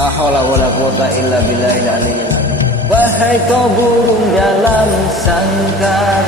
La haula wala quwata illa billahil aliyyil azim. Wahai kau burung dalam sangkar,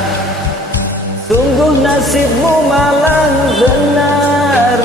sungguh nasibmu malang benar.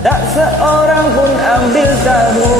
Tak seorang pun ambil tahu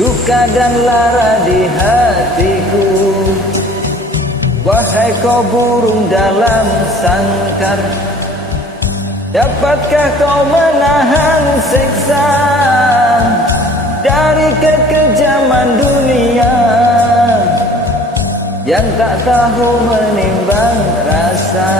duka dan lara di hatiku. Wahai kau burung dalam sangkar, dapatkah kau menahan siksa dari kekejaman dunia yang tak tahu menimbang rasa?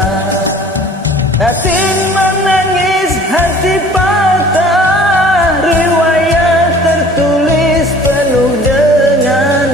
Hati menangis, hati patah, riwayat tertulis penuh dengan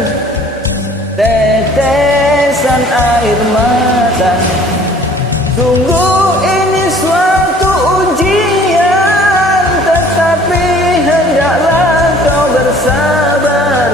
tetesan air mata. Sungguh ini suatu ujian, tetapi hendaklah kau bersabar.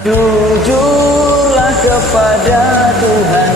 Jujurlah kepada Tuhan,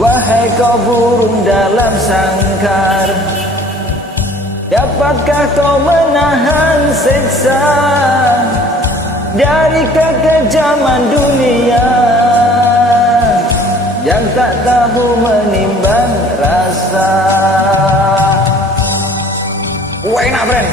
wahai kau burung dalam sangkar. Dapatkah kau menahan siksa dari kekejaman dunia yang tak tahu menimbang rasa? Enak, Bren.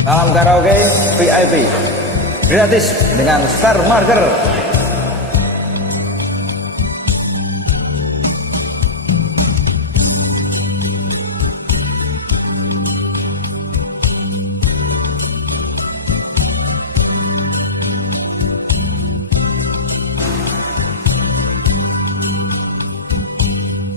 Salam karaoke VIP gratis dengan Star Marker.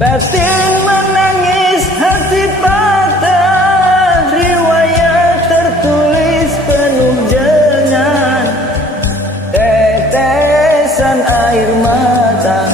Batin menangis, hati patah, riwayat tertulis penuh dengan tetesan air mata.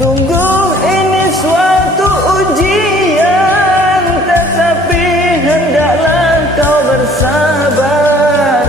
Sungguh ini suatu ujian, tetapi hendaklah kau bersabar.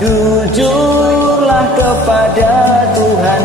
Jujurlah kepada Tuhan,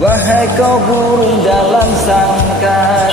wahai kau burung dalam sangkar.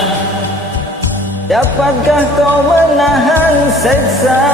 Dapatkah kau menahan siksa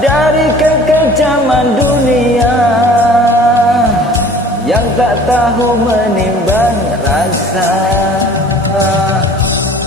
dari kekejaman dunia yang tak tahu menimbang rasa?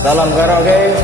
Salam karaoke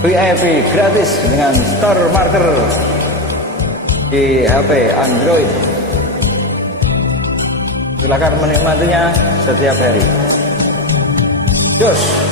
VIP gratis dengan Star Marker di HP Android. Silakan menikmatinya setiap hari. Jos.